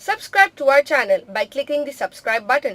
Subscribe to our channel by clicking the subscribe button.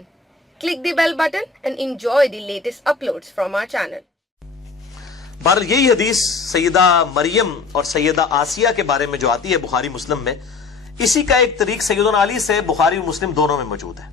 Click the bell button and enjoy the latest uploads from our channel. बहरहाल यही हदीस सैयदा मरियम और सैयदा आसिया के बारे में जो आती है बुखारी मुस्लिम में, इसी का एक तरीक सैयदना अली से बुखारी और मुस्लिम दोनों में मौजूद है।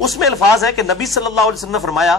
उसमें अल्फाज है कि नबी सल्लल्लाहु अलैहि वसल्लम ने फरमाया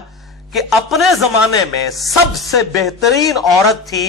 कि अपने जमाने में सबसे बेहतरीन औरत थी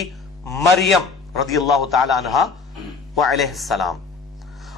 मरियम रदियल्लाहु ताला अन्हा व अलैहिस्सलाम,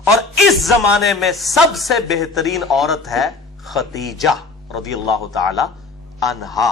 और इस जमाने में सबसे बेहतरीन औरत है खदीजा रदियल्लाहु ताला अन्हा,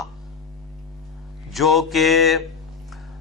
जो कि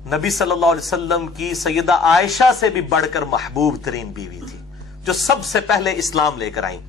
नबी सल्लल्लाहु अलैहि वसल्लम की सैयदा आयशा से भी बढ़कर महबूब तरीन बीवी थी, जो सबसे पहले इस्लाम लेकर आई,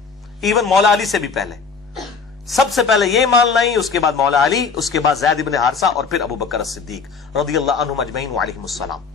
इवन मौला अली से भी पहले। सबसे पहले ये मान लाई, उसके बाद मौला अली, उसके बाद ज़ैद इब्न हारिसा और फिर अबू बकर सिद्दीक रदियल्लाहु अन्हुम अजमईन व अलैहिमुस्सलाम।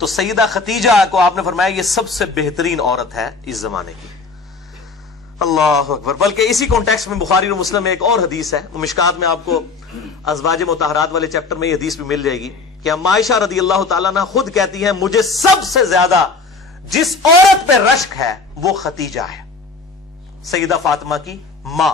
तो सैयदा खदीजा को आपने फरमाया ये सबसे बेहतरीन औरत है इस जमाने की। अल्लाह अकबर। बल्कि इसी कॉन्टेक्स्ट में बुखारी और मुस्लिम में एक और हदीस है, मिशकात में आपको अज़वाज मुतहरात वाले चैप्टर में ये हदीस भी मिल जाएगी कि अम्मा आयशा रदियल्लाहु ताला अन्हा खुद कहती हैं, मुझे सबसे ज्यादा जिस औरत पे रश्क है वो खदीजा है, सैयदा फातिमा की मां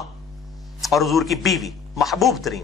और हुजूर की बीवी, महबूब तरीन।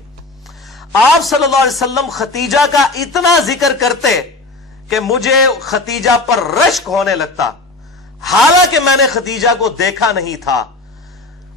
आप सल्लल्लाहु अलैहि वसल्लम खदीजा का इतना जिक्र करते कि मुझे खदीजा पर रश्क होने लगता, हालांकि मैंने खदीजा को देखा नहीं था।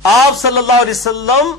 आप सल्लल्लाहु अलैहि वसल्लम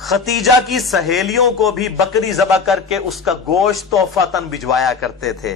खदीजा की सहेलियों को भी बकरी ज़बह करके उसका गोश्त तोहफातन भिजवाया करते थे।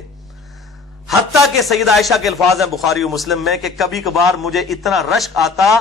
हत्ता कि सैयदा आयशा के अल्फाज हैं बुखारी और मुस्लिम में कि कभी कभार मुझे इतना रश्क आता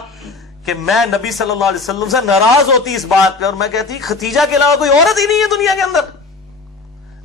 कि मैं नबी सल्लल्लाहु अलैहि वसल्लम से नाराज होती इस बात पे, और मैं कहती खदीजा के अलावा कोई औरत ही नहीं है दुनिया के अंदर।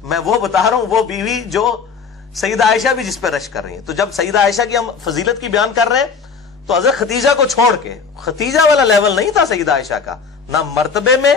मैं वो बता रहा हूं, वो बीवी जो सैयदा आयशा भी जिस पे रश्क कर रही है। तो जब सैयदा आयशा की हम फजीलत की बयान कर रहे हैं तो हज़रत खदीजा को छोड़ के, खदीजा वाला लेवल नहीं था सैयदा आयशा का, ना मर्तबे में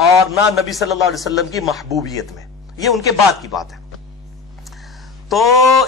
और ना नबी सल्लल्लाहु अलैहि वसल्लम की महबूबियत में, ये उनके बाद की बात है। तो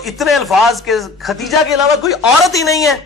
इतने अल्फाज के खदीजा के अलावा कोई औरत ही नहीं है।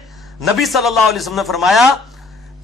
नबी सल्लल्लाहु अलैहि वसल्लम ने फरमाया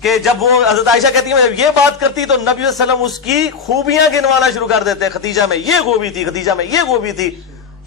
कि जब वो हज़रत आयशा कहती है ये बात करती तो नबी सल्लल्लाहु अलैहि वसल्लम उसकी खूबियां गिनवाना शुरू कर देते, खदीजा में ये खूबी थी, खदीजा में ये खूबी थी,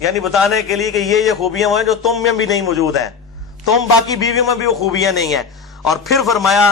यानी बताने के लिए कि ये खूबियां हैं जो तुम में भी नहीं मौजूद हैं, तुम बाकी बीवियों में भी वो खूबियां नहीं है। और फिर फरमाया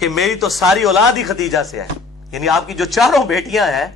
कि मेरी तो सारी औलाद ही खदीजा से है, यानी आपकी जो चारों बेटियां हैं,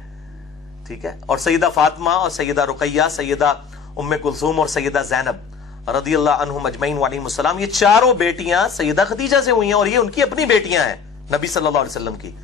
ठीक है, और सैयदा फातिमा और सैयदा रुकैया, सैयदा उम्मे कुलसूम और सैयदा ज़ैनब रदियल्लाहु अन्हुम अजमईन व अलैहिमुस्सलाम, ये चारों बेटियां सैयदा खदीजा से हुई हैं, और ये उनकी अपनी बेटियां हैं नबी सल्लल्लाहु अलैहि वसल्लम की।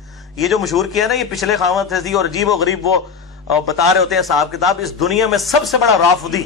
ये जो मशहूर किया ना, ये पिछले खामत थी और अजीब और गरीब, वो बता रहे होते हैं साहब किताब, इस दुनिया में सबसे बड़ा राफदी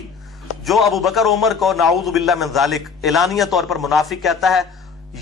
जो अबू बकर उमर को नाऊज़ु बिल्लाह मिन ज़ालिक एलानिया तौर पर मुनाफिक कहता है,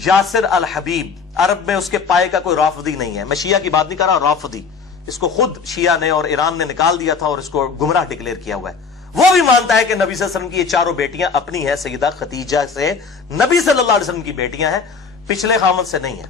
यासिर अल हबीब, अरब में उसके पाए का कोई राफदी नहीं है। मैं शिया की बात नहीं कर रहा, राफदी, इसको खुद शिया ने और ईरान ने निकाल दिया था और इसको गुमराह डिक्लेयर किया हुआ है। वो भी मानता है कि नबी सल्लल्लाहु अलैहि वसल्लम की ये चारों बेटियां अपनी है, सैयदा खदीजा से नबी सल्लल्लाहु अलैहि वसल्लम की बेटियां हैं, पिछले खामत से नहीं है।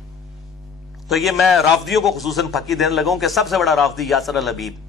तो ये मैं राफदियों को खुसूसन फकी देने लगा हूं कि सबसे बड़ा राफदी यासिर अल हबीब,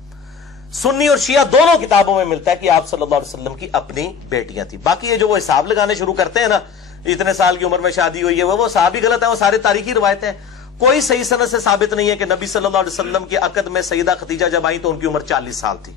सुन्नी और शिया दोनों किताबों में मिलता है कि आप सल्लल्लाहु अलैहि वसल्लम की अपनी बेटियां थी। बाकी ये जो वो हिसाब लगाने शुरू करते हैं ना, इतने साल की उम्र में शादी हुई है, वो साहब ही गलत है, वो सारे तारीखी रिवायतें हैं। कोई सही सनद से साबित नहीं है कि नबी सल्लल्लाहु अलैहि वसल्लम के अकद में सैयदा खदीजा जब आई तो उनकी उम्र 40 साल थी,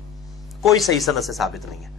कोई सही सनद से साबित नहीं है।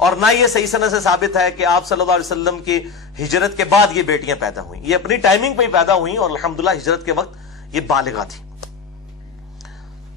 और ना ये सही सनद से साबित है कि आप सल्लल्लाहु अलैहि वसल्लम की हिजरत के बाद ये बेटियां पैदा हुई, ये अपनी टाइमिंग पे ही पैदा हुई और अल्हम्दुलिल्लाह हिजरत के वक्त ये बालिगा थी।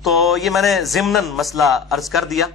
तो ये मैंने ज़िम्नन मसला अर्ज कर दिया।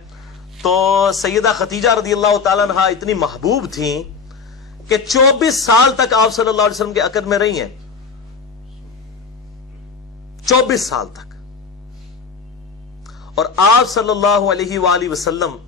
तो सैयदा खदीजा रदियल्लाहु ताला अन्हा इतनी महबूब थी कि 24 साल तक आप सल्लल्लाहु अलैहि वसल्लम के अकद में रही हैं, 24 साल तक। और आप सल्लल्लाहु अलैहि वसल्लम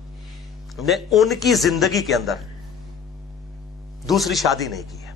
ने उनकी जिंदगी के अंदर दूसरी शादी नहीं की है,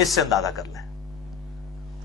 इससे अंदाजा कर लें।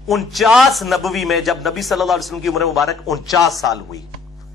49 नबवी में जब नबी सल्लल्लाहु अलैहि वसल्लम की उम्र मुबारक 49 साल हुई,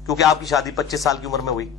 क्योंकि आपकी शादी 25 साल की उम्र में हुई,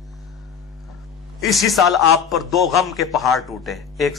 इसी साल आप पर दो गम के पहाड़ टूटे। एक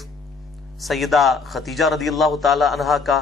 सैयदा खदीजा रदियल्लाहु ताला अन्हा का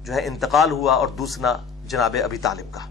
जो है इंतकाल हुआ, और दूसरा जनाब अबी तालिब का।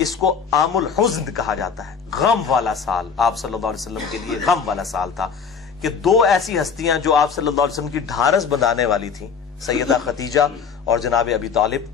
इसको आमुल हुज़्न कहा जाता है, गम वाला साल। आप सल्लल्लाहु अलैहि वसल्लम के लिए गम वाला साल था कि दो ऐसी हस्तियां जो आप सल्लल्लाहु अलैहि वसल्लम की ढारस बंधाने वाली थी, सैयदा खदीजा और जनाब अबी तालिब,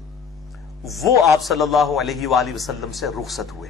वो आप सल्लल्लाहु अलैहि वसल्लम से रुखसत हुए।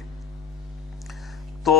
तो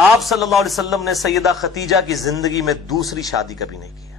आप सल्लल्लाहु अलैहि वसल्लम ने सैयदा खदीजा की जिंदगी में दूसरी शादी कभी नहीं की है।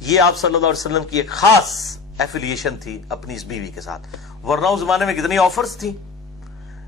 یہ آپ صلی اللہ علیہ وسلم کی ایک خاص ایفیلیشن تھی اپنی اس بیوی کے ساتھ، ورنہ اس زمانے میں کتنی آفرز تھی،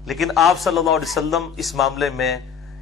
لیکن آپ صلی اللہ علیہ وسلم اس معاملے میں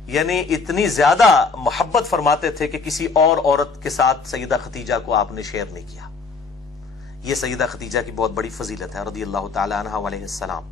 یعنی اتنی زیادہ محبت فرماتے تھے کہ کسی اور عورت کے ساتھ سیدہ خدیجہ کو آپ نے شیئر نہیں کیا. یہ سیدہ خدیجہ کی بہت بڑی فضیلت ہے رضی اللہ تعالی عنہ علیہ السلام.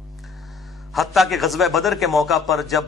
حتیٰ کہ غزوہ بدر کے موقع پر جب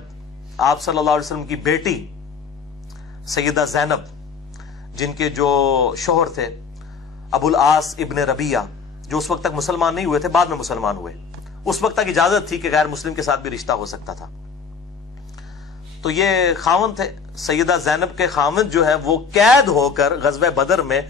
آپ صلی اللہ علیہ وسلم کی بیٹی سیدہ زینب، جن کے جو شوہر تھے ابو العاص ابن ربیعہ، جو اس وقت تک مسلمان نہیں ہوئے تھے، بعد میں مسلمان ہوئے، اس وقت تک اجازت تھی کہ غیر مسلم کے ساتھ بھی رشتہ ہو سکتا تھا. تو یہ خاوند تھے، سیدہ زینب کے خاوند جو ہے وہ قید ہو کر غزوہ بدر میں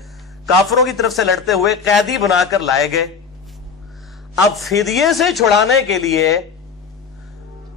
کافروں کی طرف سے لڑتے ہوئے قیدی بنا کر لائے گئے. اب فدیے سے چھڑانے کے لیے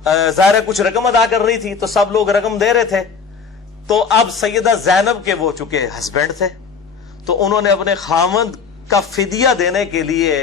ظاہر کچھ رقم ادا کر رہی تھی تو سب لوگ رقم دے رہے تھے. تو اب سیدہ زینب کے وہ چکے ہسبینڈ تھے، تو انہوں نے اپنے خاوند کا فدیہ دینے کے لیے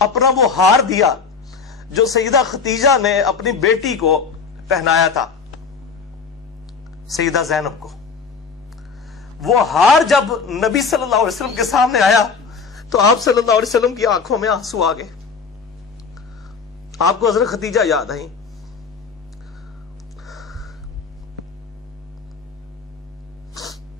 اپنا وہ ہار دیا جو سیدہ خدیجہ نے اپنی بیٹی کو پہنایا تھا، سیدہ زینب کو. وہ ہار جب نبی صلی اللہ علیہ وسلم کے سامنے آیا تو آپ صلی اللہ علیہ وسلم کی آنکھوں میں آنسو آ گئے. آپ کو حضرت خدیجہ یاد آئی.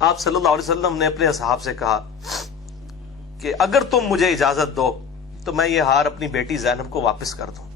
آپ صلی اللہ علیہ وسلم نے اپنے اصحاب سے کہا کہ اگر تم مجھے اجازت دو تو میں یہ ہار اپنی بیٹی زینب کو واپس کر دوں،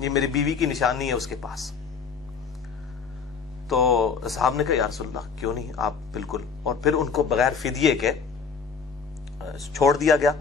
یہ میری بیوی کی نشانی ہے اس کے پاس. تو صاحب نے کہا یا رسول اللہ کیوں نہیں، آپ بالکل. اور پھر ان کو بغیر فدیے کے چھوڑ دیا گیا.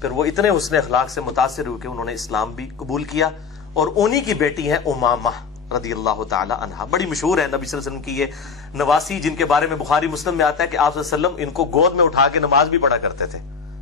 پھر وہ اتنے حسن اخلاق سے متاثر ہوئے کہ انہوں نے اسلام بھی قبول کیا، اور انہی کی بیٹی ہیں امامہ رضی اللہ تعالی عنہا. بڑی مشہور ہے نبی صلی اللہ علیہ وسلم کی یہ نواسی، جن کے بارے میں بخاری مسلم میں آتا ہے کہ آپ صلی اللہ علیہ وسلم ان کو گود میں اٹھا کے نماز بھی پڑھا کرتے تھے.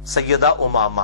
سیدہ امامہ،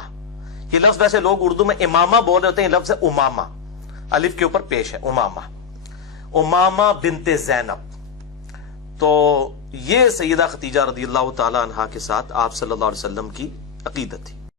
یہ لفظ ویسے لوگ اردو میں امامہ بول رہے ہوتے ہیں، یہ لفظ ہے امامہ، الف کے اوپر پیش ہے امامہ، امامہ بنت زینب. تو یہ سیدہ خدیجہ رضی اللہ تعالی عنہا کے ساتھ آپ صلی اللہ علیہ وسلم کی عقیدت تھی.